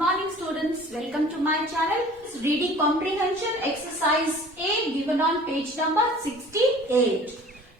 morning students, welcome to my channel. Reading comprehension exercise A given on page number 68.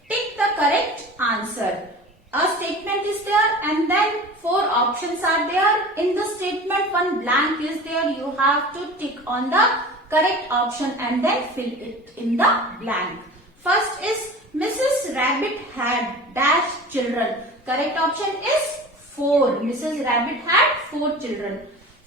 Tick the correct answer. A statement is there and then 4 options are there. In the statement one blank is there. You have to tick on the correct option and then fill it in the blank. First is Mrs. Rabbit had dash children. Correct option is 4. Mrs. Rabbit had 4 children.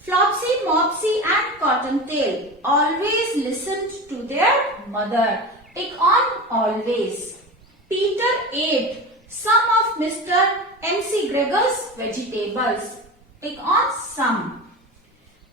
Flopsy, Mopsy and Cottontail always listened to their mother. Tick on always. Peter ate some of Mr. MC Gregor's vegetables. Tick on some.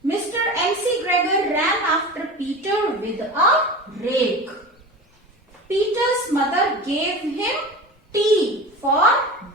Mr. MC Gregor ran after Peter with a rake. Peter's mother gave him tea for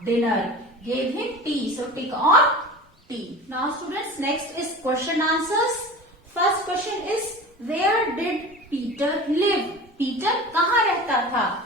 dinner. Gave him tea. So tick on tea. Now students, next is question answers. First question is, where did Peter live? Peter कहाँ रहता था?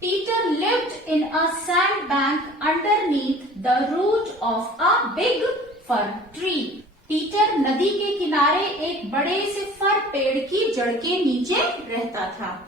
Peter lived in a sandbank underneath the root of a big fir tree. Peter नदी के किनारे एक बड़े से फर पेड़ की जड़ के नीचे रहता था.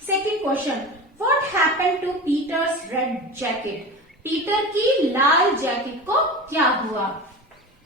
Second question, what happened to Peter's red jacket? Peter की लाल जैकेट को क्या हुआ?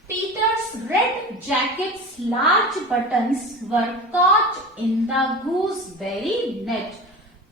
Peter's red jacket's large buttons were caught in the gooseberry net.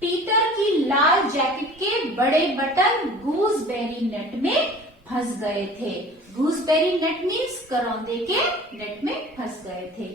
Peter की लाल जैकेट के बड़े बटन गूसबेरी नेट में फंस गए थे. गूसबेरी नेट मीन्स करौंदे के नेट में फंस गए थे.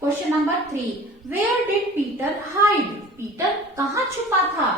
Question number 3, where did Peter hide? Peter कहाँ छुपा था?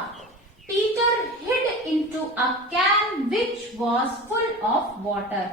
Peter hid into a can which was full of water.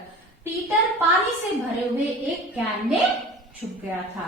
Peter पानी से भरे हुए एक कैन में छुप गया था.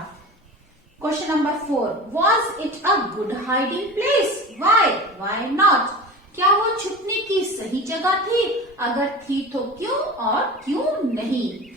Question number 4. Was it a good hiding place? Why? Why not? क्या वो छुपने की सही जगह थी? अगर थी तो क्यों और क्यों नहीं?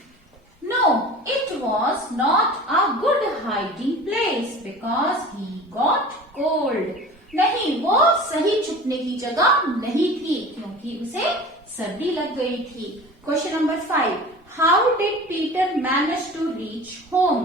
No, it was not a good hiding place because he got cold. नहीं, वो सही छुपने की जगह नहीं थी क्योंकि उसे सर्दी लग गई थी. Question number 5. How did Peter manage to reach home?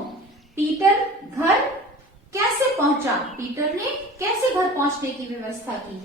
Peter घर कैसे पहुंचा? पीटर ने कैसे घर पहुंचने की व्यवस्था की?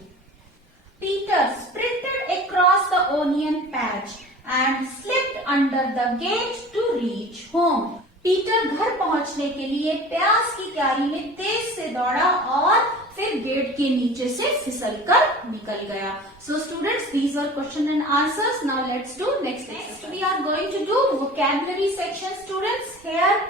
Peter sprinted across the onion patch and slipped under the gate to reach home. Peter घर पहुंचने के लिए प्याज की क्यारी में तेज से दौड़ा और फिर गेट के नीचे से फिसलकर निकल गया. So students, these are question and answers. Now let's do next. We are going to do vocabulary section students. Here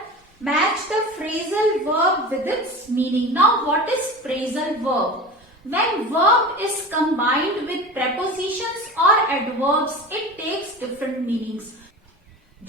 match the phrasal verb with its meaning. Now what is phrasal verb? When verb is combined with prepositions or adverbs, it takes different meanings.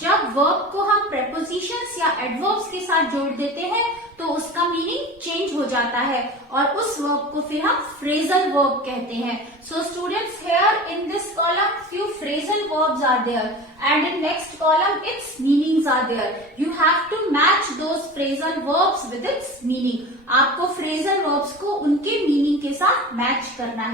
जब verb को हम prepositions या adverbs के साथ जोड़ देते हैं तो उसका मीनिंग चेंज हो जाता है और उस वर्ब को फिर हम फ्रेजल वर्ब कहते हैं. So students, here in this column few phrasal verbs are there and in next column its meanings are there. You have to match those phrasal verbs with its meaning. आपको phrasal verbs को उनके meaning के साथ match करना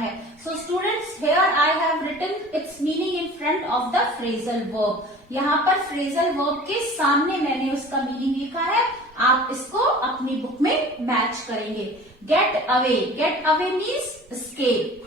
है. So students, here I have written its meaning in front of the phrasal verb. यहाँ पर phrasal verb के सामने मैंने उसका मीनिंग लिखा है. आप इसको अपनी बुक में मैच करेंगे. Get away. Get away means escape.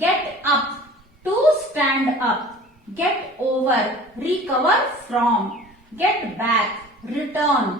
Get up, to stand up. Get over, recover from. Get back, return.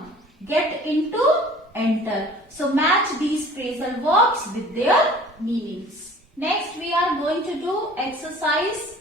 Get into, enter. So match these phrasal verbs with their meanings. Next we are going to do exercise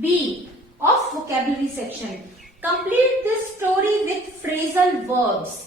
B of vocabulary section. Complete this story with phrasal verbs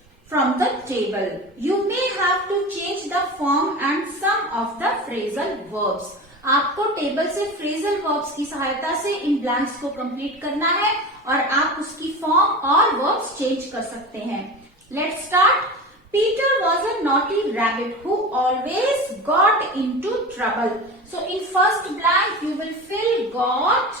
from the table. You may have to change the form and some of the phrasal verbs. आपको table से phrasal verbs की सहायता से इन blanks को complete करना है और आप उसकी form और verbs change कर सकते हैं. Let's start. Peter was a naughty rabbit who always got into trouble. So in first blank you will fill got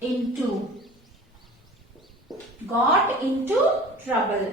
into. Got into trouble.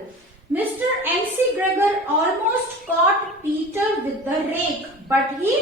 Mr. MC Gregor almost caught Peter with the rake, but he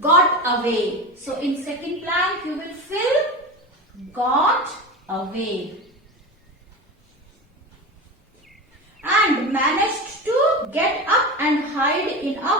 got away. So in second blank you will fill got away.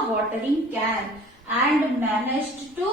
a watering can and managed to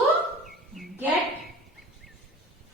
get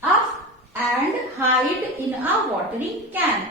up and hide in a watering can.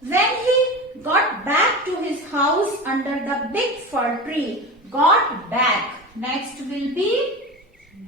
When he got back to his house under the big fir tree, got back. Next will be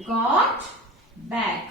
got back.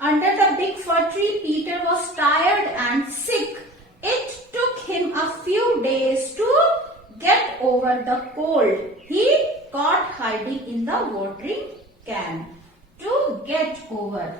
Under the big fir tree, Peter was tired and sick. It took him a few days to get over the cold. He got hiding in the watering can. To get over.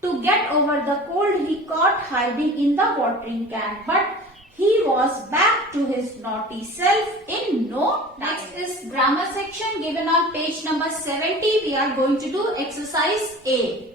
To get over the cold, he caught hiding in the watering can. But he was back to his naughty self in no time. Next is grammar section given on page number 70. We are going to do exercise A.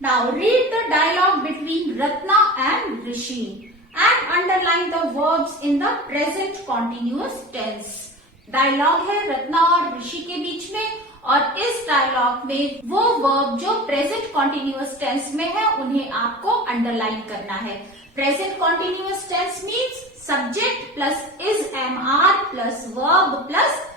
Now read the dialogue between Ratna and Rishi and underline the verbs in the present continuous tense. Dialogue है रत्ना और ऋषि के बीच में और इस dialogue में वो verb जो present continuous tense में है उन्हें आपको अंडरलाइन करना है. Present continuous tense means subject plus is am are plus verb plus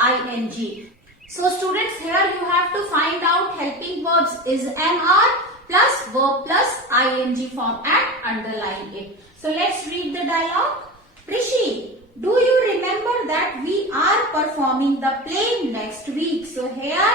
ing. So students, here you have to find out helping verbs is am are plus verb plus ing form and underline it. So let's read the dialogue. Rishi, do you remember that we are performing the play next week? So here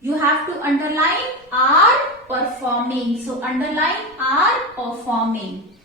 you have to underline are performing. So underline are performing.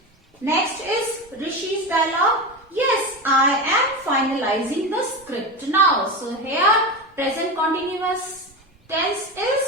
Next is Rishi's dialogue. Yes, I am finalizing the script now. So here present continuous tense is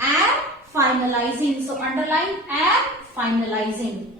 am finalizing. So underline am finalizing.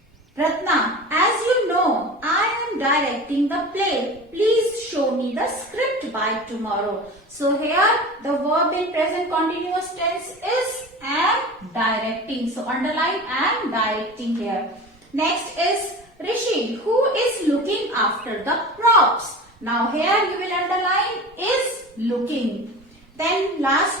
Ratna, as you know, I am directing the play. Please show me the script by tomorrow. So here the verb in present continuous tense is am directing. So underline am directing here. Next is Rishi, who is looking after the props. Now here you will underline is looking. Then last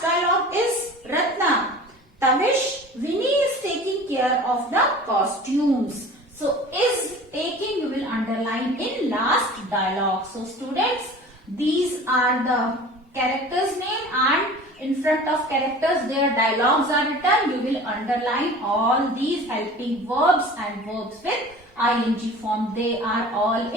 dialogue is Ratna. Tavish, Vinny is taking care of the costumes. So is taking you will underline in last dialogue. So students, these are the characters name and in front of characters their dialogues are written. You will underline all these helping verbs and verbs with ing form. They are all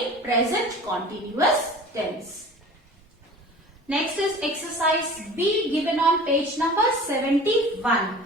in present continuous tense. Next is exercise B given on page number 71.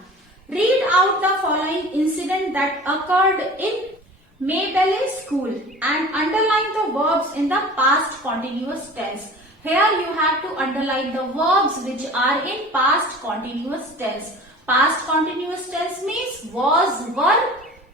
Read out the following incident that occurred in Maybelle School and underline the verbs in the past continuous tense. Here you have to underline the verbs which are in past continuous tense. Past continuous tense means was, were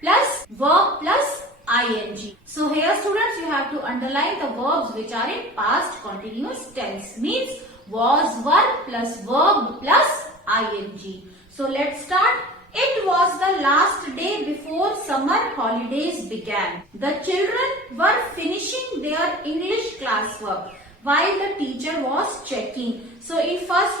plus verb plus ing. So here students you have to underline the verbs which are in past continuous tense means was, were plus verb plus ing. So let's start. It was the last day before summer holidays began. The children were finishing their English classwork while the teacher was checking. So in first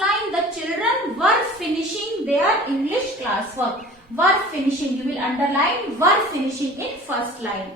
line, the children were finishing their English classwork. Were finishing, you will underline were finishing in first line.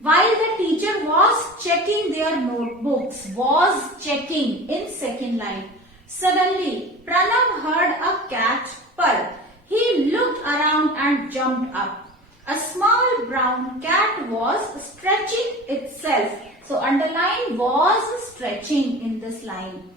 While the teacher was checking their notebooks, was checking in second line. Suddenly, Pranav heard a cat purr. He looked around and jumped up. A small brown cat was stretching itself. So underline was stretching in this line.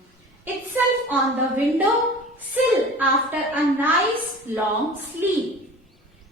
Itself on the window sill after a nice long sleep.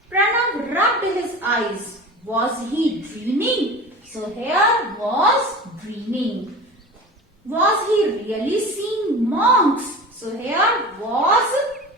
Pranav rubbed his eyes. Was he dreaming? So here was dreaming. Was he really seeing monks? So here was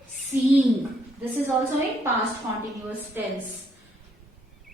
seeing. This is also in past continuous tense.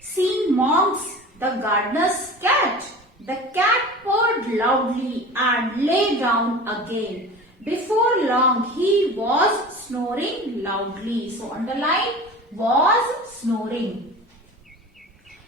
Seeing monks, the gardener's cat. The cat purred loudly and lay down again. Before long, he was snoring loudly. So underline was snoring.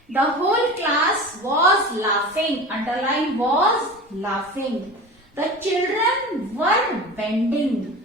The whole class was laughing. Underline was laughing. The children were bending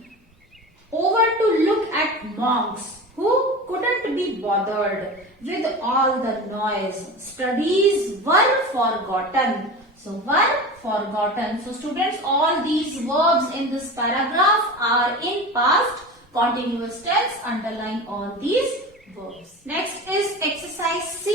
over to look at monks who couldn't be bothered with all the noise. Studies were forgotten. So were forgotten. So students, all these verbs in this paragraph are in past continuous tense. Underline all these verbs. Next is exercise C.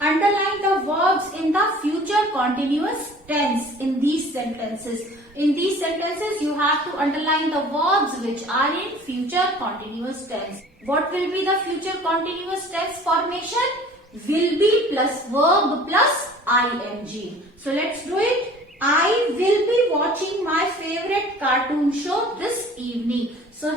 Underline the verbs in the future continuous tense in these sentences. In these sentences, you have to underline the verbs which are in future continuous tense. What will be the future continuous tense formation? Will be plus verb plus ing. So let's do it. I will be watching my favorite cartoon show this evening. So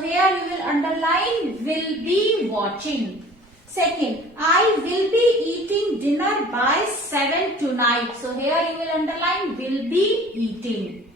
here you will underline will be watching. Second, I will be eating dinner by 7 tonight. So here you will underline will be eating.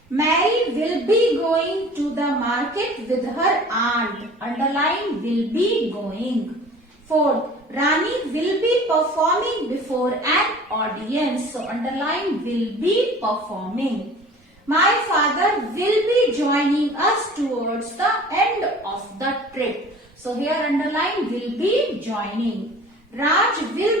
Mary will be going to the market with her aunt. Underline will be going. Fourth, Rani will be performing before an audience. So underline will be performing. My father will be joining us towards the end of the trip. So here underline will be joining. Raj will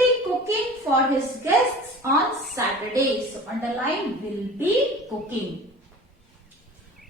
be cooking for his guests on Saturday. So underline will be cooking.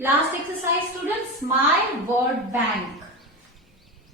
Last exercise students, my word bank.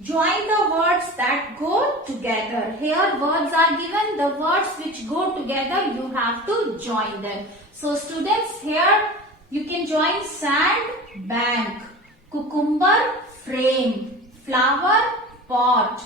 Join the words that go together. Here words are given. The words which go together, you have to join them. So students, here you can join sand, bank, cucumber, frame, flower, pot,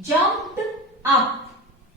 jumped up,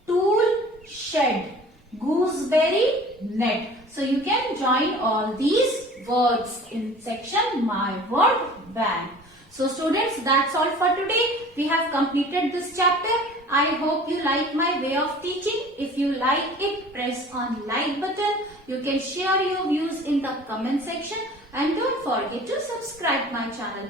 tool, shed, gooseberry, net. So you can join all these words in section my word bank. So students, that's all for today. We have completed this chapter. I hope you like my way of teaching. If you like it, press on like button. You can share your views in the comment section. And don't forget to subscribe my channel.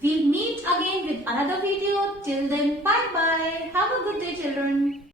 We'll meet again with another video. Till then, bye bye. Have a good day, children.